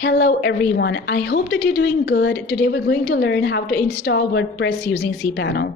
Hello everyone, I hope that you're doing good. Today we're going to learn how to install WordPress using cPanel.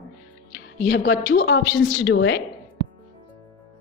You have got two options to do it.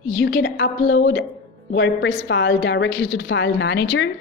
You can upload WordPress file directly to the file manager,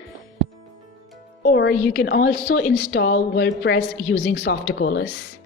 or you can also install WordPress using softaculous.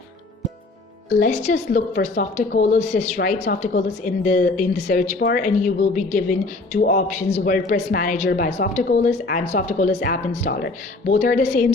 Let's just look for softaculous. Just write softaculous in the search bar and you will be given two options: WordPress Manager by Softaculous and Softaculous App Installer. Both are the same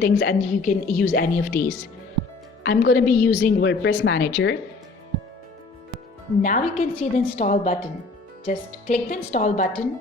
things and you can use any of these. I'm going to be using WordPress Manager. Now you can see the install button. Just click the install button.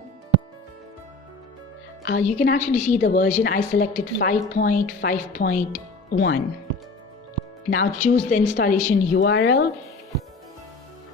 You can actually see the version. I selected 5.5.1. Now choose the installation URL,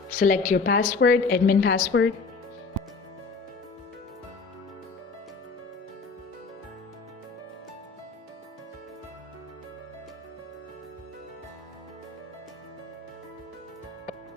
select your password, admin password.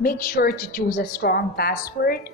Make sure to choose a strong password.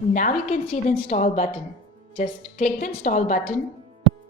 Now you can see the install button. Just click the install button.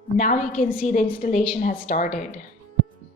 Now you can see the installation has started.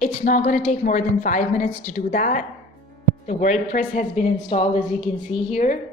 It's not going to take more than 5 minutes to do that. The WordPress has been installed, as you can see here.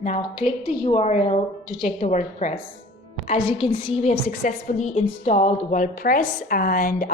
Now click the URL to check the WordPress. As you can see, we have successfully installed WordPress, and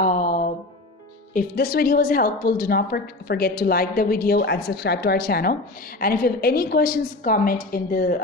if this video was helpful, do not forget to like the video and subscribe to our channel. And if you have any questions, comment in the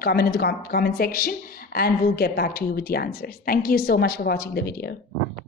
comment section and we'll get back to you with the answers. Thank you so much for watching the video.